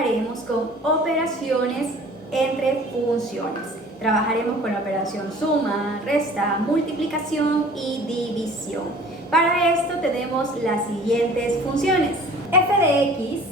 trabajaremos con operaciones entre funciones. Trabajaremos con la operación suma, resta, multiplicación y división. Para esto tenemos las siguientes funciones. F de x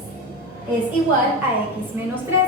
es igual a x menos 3.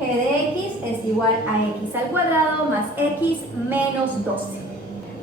G de x es igual a x al cuadrado más x menos 12.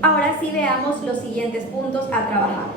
Ahora sí veamos los siguientes puntos a trabajar.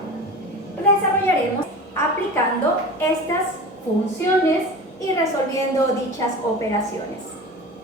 Desarrollaremos aplicando estas funciones y resolviendo dichas operaciones.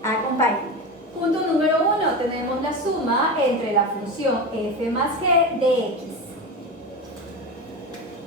Acompáñenme. Punto número 1, tenemos la suma entre la función f más g de x.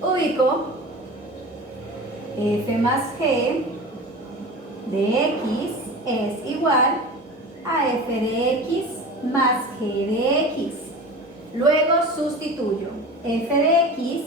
Ubico f más g de x es igual a f de x más g de x. Luego sustituyo. F de x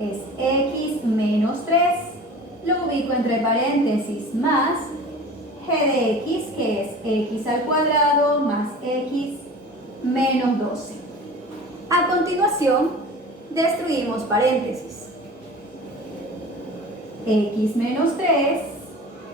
es x menos 3. Lo ubico entre paréntesis más g de x, que es x al cuadrado más x menos 12. A continuación, destruimos paréntesis. X menos 3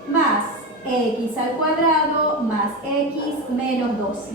más x al cuadrado más x menos 12.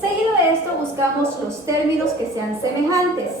Seguido de esto, buscamos los términos que sean semejantes.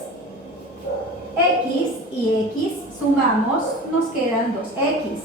X y x sumamos, nos quedan 2x.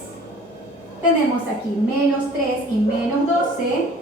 Tenemos aquí menos 3 y menos 12,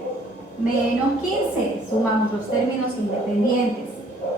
menos 15. Sumamos los términos independientes.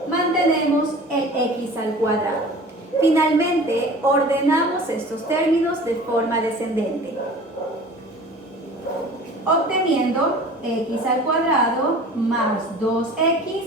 Mantenemos el x al cuadrado. Finalmente, ordenamos estos términos de forma descendente, obteniendo x al cuadrado más 2x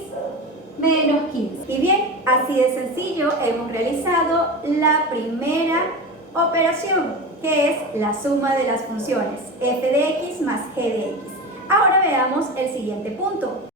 menos 15. Y bien, así de sencillo hemos realizado la primera operación, que es la suma de las funciones f de x más g de x. Ahora veamos el siguiente punto,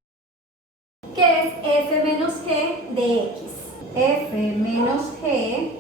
que es f menos g de x. F menos g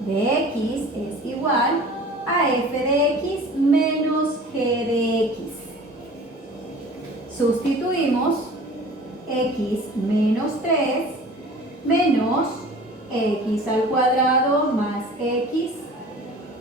de x es igual a f de x menos g de x. Sustituimos x menos 3 menos x al cuadrado más x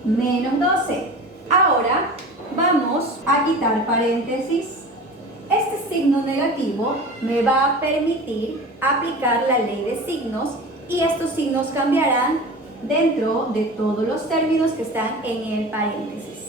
menos 12. Ahora vamos a quitar paréntesis. Este signo negativo me va a permitir aplicar la ley de signos y estos signos cambiarán dentro de todos los términos que están en el paréntesis.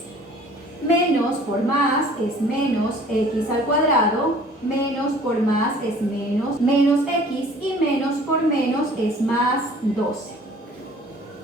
Menos por más es menos x al cuadrado, menos por más es menos x y menos por menos es más 12.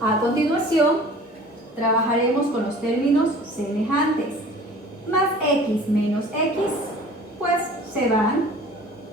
A continuación, trabajaremos con los términos semejantes. Más x menos x, pues se van,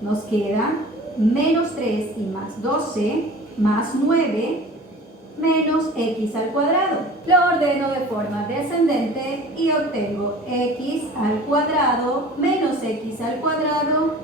nos queda menos 3 y más 12, más 9, menos x al cuadrado. Lo ordeno de forma descendente y obtengo x al cuadrado menos x al cuadrado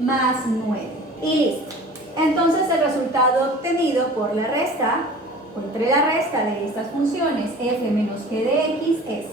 más 9. Y listo. Entonces el resultado obtenido por la resta, o entre la resta de estas funciones f menos g de x es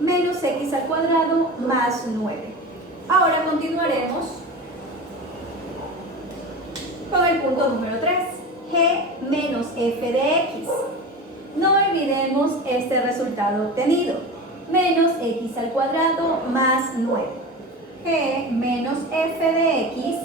menos x al cuadrado más 9. Ahora continuaremos con el punto número 3. G menos f de x. No olvidemos este resultado obtenido. Menos x al cuadrado más 9. G menos f de x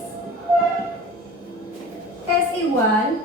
es igual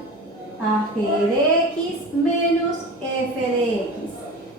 a g de x menos f de x.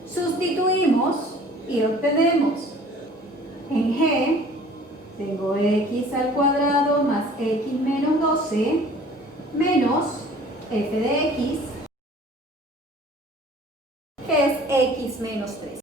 Sustituimos y obtenemos en g, tengo x al cuadrado más x menos 12 menos f de x, que es x menos 3.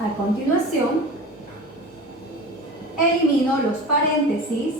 A continuación, elimino los paréntesis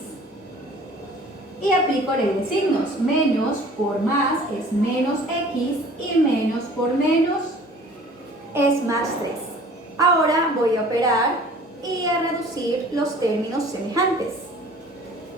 y aplico ley de signos. Menos por más es menos x y menos por menos es más 3. Ahora voy a operar y a reducir los términos semejantes.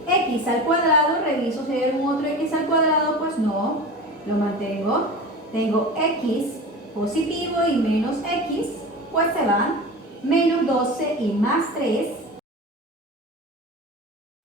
X al cuadrado, reviso si hay algún otro x al cuadrado, pues no, lo mantengo. Tengo x positivo y menos x, pues se van. Menos 12 y más 3,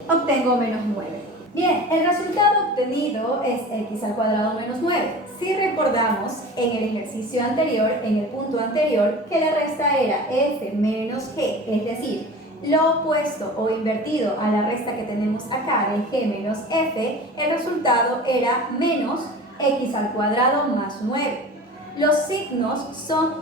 obtengo menos 9. Bien, el resultado obtenido es x al cuadrado menos 9. Si recordamos en el ejercicio anterior, en el punto anterior, que la resta era f menos g, es decir, lo opuesto o invertido a la resta que tenemos acá de g menos f, el resultado era menos x al cuadrado más 9. Los signos son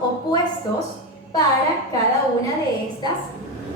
opuestos para cada una de estas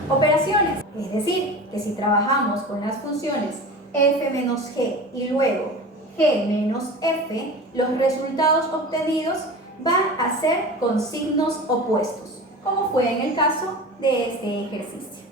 operaciones. Es decir, que si trabajamos con las funciones f menos g y luego g menos f, los resultados obtenidos van a ser con signos opuestos, como fue en el caso de este ejercicio.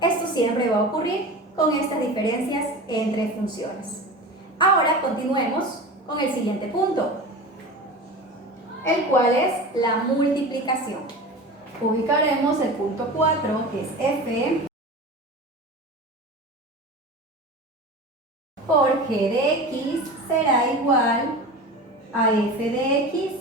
Esto siempre va a ocurrir con estas diferencias entre funciones. Ahora continuemos con el siguiente punto, el cual es la multiplicación. Ubicaremos el punto 4, que es f por g de x será igual a f de x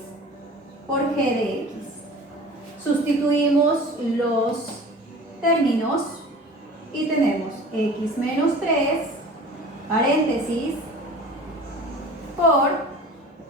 por g de x. Sustituimos los términos y tenemos x menos 3, paréntesis, por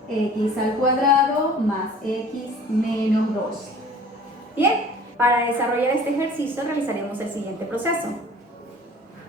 x al cuadrado más x menos 2. Bien, para desarrollar este ejercicio realizaremos el siguiente proceso.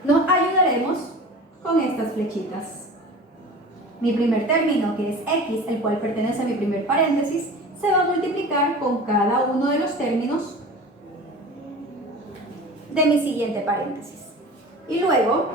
Nos ayudaremos con estas flechitas. Mi primer término, que es x, el cual pertenece a mi primer paréntesis, se va a multiplicar con cada uno de los términos de mi siguiente paréntesis. Y luego,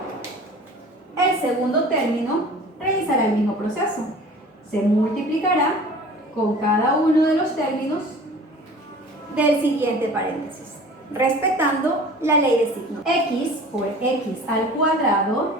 el segundo término realizará el mismo proceso. Se multiplicará con cada uno de los términos del siguiente paréntesis, respetando la ley de signo. X por x al cuadrado,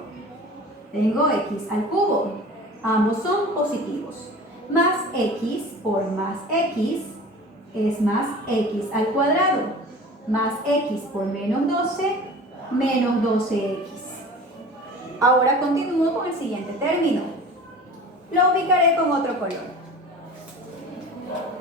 tengo x al cubo, ambos son positivos, más x por más x es más x al cuadrado, más x por menos 12, menos 12x. Ahora continúo con el siguiente término. Lo ubicaré con otro color.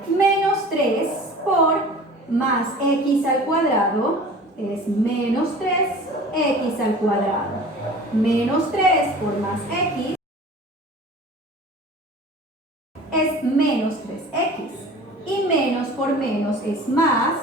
Menos 3 por más x al cuadrado es menos 3x al cuadrado. Menos 3 por más x es menos 3x. Y menos por menos es más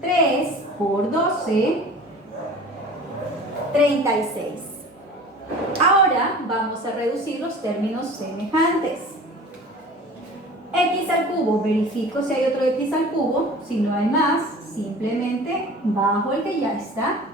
3 por 12, 36. Ahora vamos a reducir los términos semejantes. X al cubo, verifico si hay otro x al cubo. Si no hay más, simplemente bajo el que ya está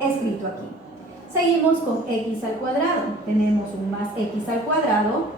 escrito aquí. Seguimos con x al cuadrado. Tenemos un más x al cuadrado.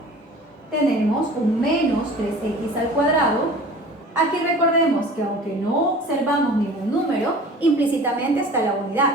Tenemos un menos 3x al cuadrado. Aquí recordemos que aunque no observamos ningún número, implícitamente está la unidad.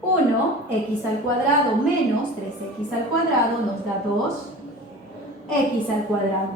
1x al cuadrado menos 3x al cuadrado nos da 2x al cuadrado.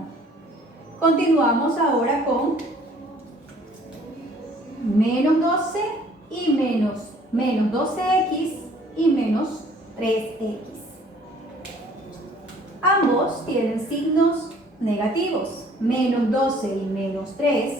Continuamos ahora con menos 12 y menos 12x y menos 3x. Ambos tienen signos negativos. Menos 12 y menos 3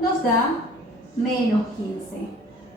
nos da menos 15.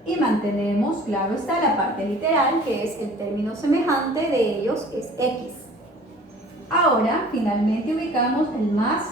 Y mantenemos, claro está, la parte literal, que es el término semejante de ellos, es x. Ahora, finalmente ubicamos el más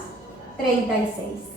36.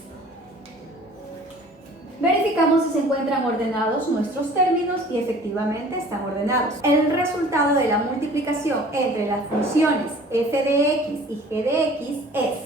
Verificamos si se encuentran ordenados nuestros términos y efectivamente están ordenados. El resultado de la multiplicación entre las funciones f de x y g de x es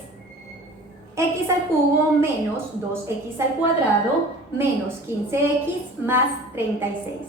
x al cubo menos 2x al cuadrado menos 15x más 36.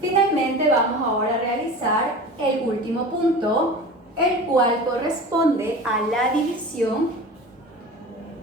Finalmente vamos ahora a realizar el último punto, el cual corresponde a la división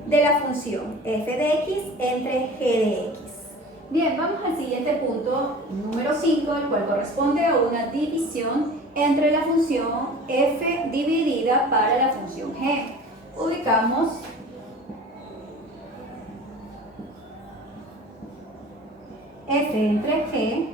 de la función f de x entre g de x. Bien, vamos al siguiente punto, número 5, el cual corresponde a una división entre la función f dividida para la función g. Ubicamos f entre g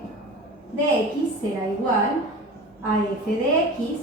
de x será igual a f de x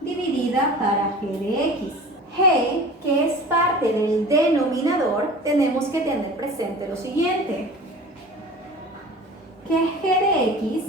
dividida para g de x. G, que es parte del denominador, tenemos que tener presente lo siguiente, que g de x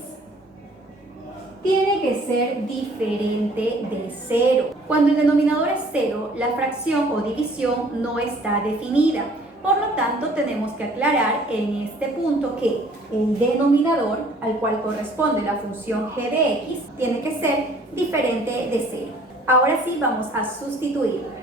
tiene que ser diferente de 0. Cuando el denominador es 0, la fracción o división no está definida. Por lo tanto, tenemos que aclarar en este punto que el denominador, al cual corresponde la función g de x, tiene que ser diferente de 0. Ahora sí, vamos a sustituir.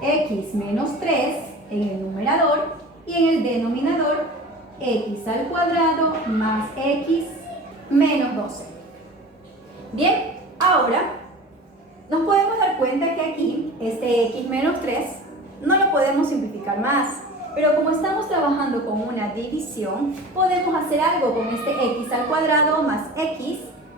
X menos 3 en el numerador y en el denominador x al cuadrado más x menos 12. Bien, ahora nos podemos dar cuenta que aquí este x menos 3 no lo podemos simplificar más, pero como estamos trabajando con una división, podemos hacer algo con este x al cuadrado más x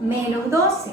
menos 12.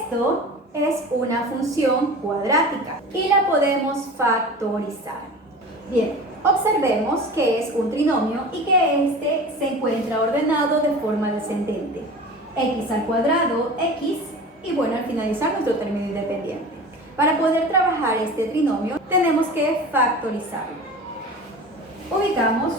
Esto es una función cuadrática y la podemos factorizar. Bien, observemos que es un trinomio y que este se encuentra ordenado de forma descendente. X al cuadrado, x, y bueno, al finalizar nuestro término independiente. Para poder trabajar este trinomio, tenemos que factorizarlo. Ubicamos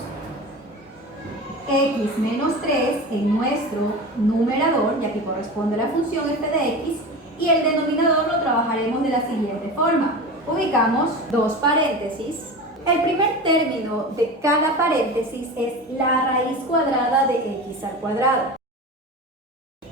x menos 3 en nuestro numerador, ya que corresponde a la función f de x, y el denominador lo trabajaremos de la siguiente forma. Ubicamos dos paréntesis. El primer término de cada paréntesis es la raíz cuadrada de x al cuadrado.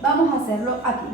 Vamos a hacerlo aquí.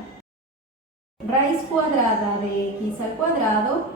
Raíz cuadrada de x al cuadrado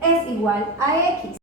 es igual a x.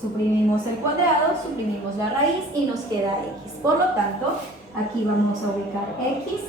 Suprimimos el cuadrado, suprimimos la raíz y nos queda x. Por lo tanto, aquí vamos a ubicar x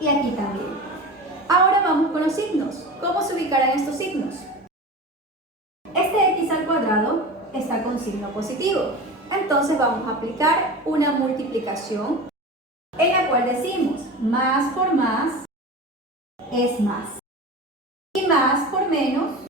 y aquí también. Ahora vamos con los signos. ¿Cómo se ubicarán estos signos? Este x al cuadrado está con signo positivo. Entonces vamos a aplicar una multiplicación en la cual decimos más por más es más y más por menos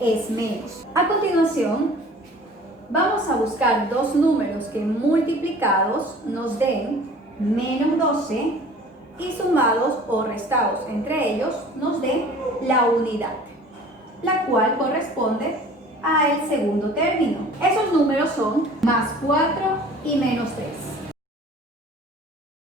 es menos. A continuación, vamos a buscar dos números que multiplicados nos den menos 12 y sumados o restados entre ellos nos den la unidad, la cual corresponde al segundo término. Esos números son más 4 y menos 3.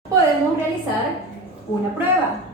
Podemos realizar una prueba.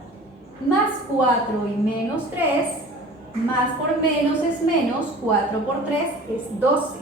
Más 4 y menos 3, más por menos es menos, 4 por 3 es 12.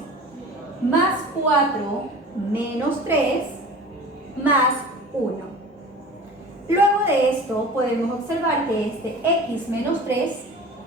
Más 4 menos 3, más 1. Luego de esto podemos observar que este x menos 3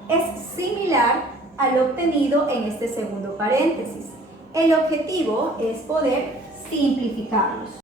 es similar al obtenido en este segundo paréntesis. El objetivo es poder simplificarlos.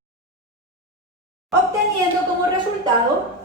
Obteniendo como resultado,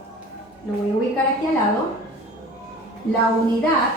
lo voy a ubicar aquí al lado, la unidad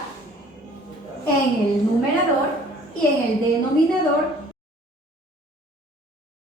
en el numerador y en el denominador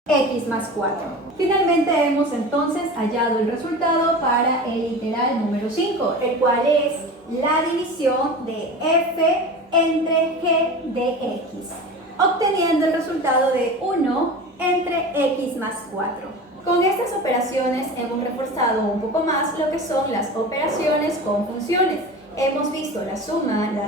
x más 4. Finalmente hemos entonces hallado el resultado para el literal número 5, el cual es la división de f entre g de x, obteniendo el resultado de 1 entre x más 4. Con estas operaciones hemos reforzado un poco más lo que son las operaciones con funciones. Hemos visto la suma, la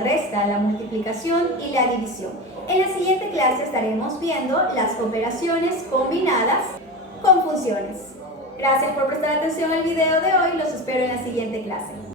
resta, la multiplicación y la división. En la siguiente clase estaremos viendo las operaciones combinadas con funciones. Gracias por prestar atención al video de hoy, los espero en la siguiente clase.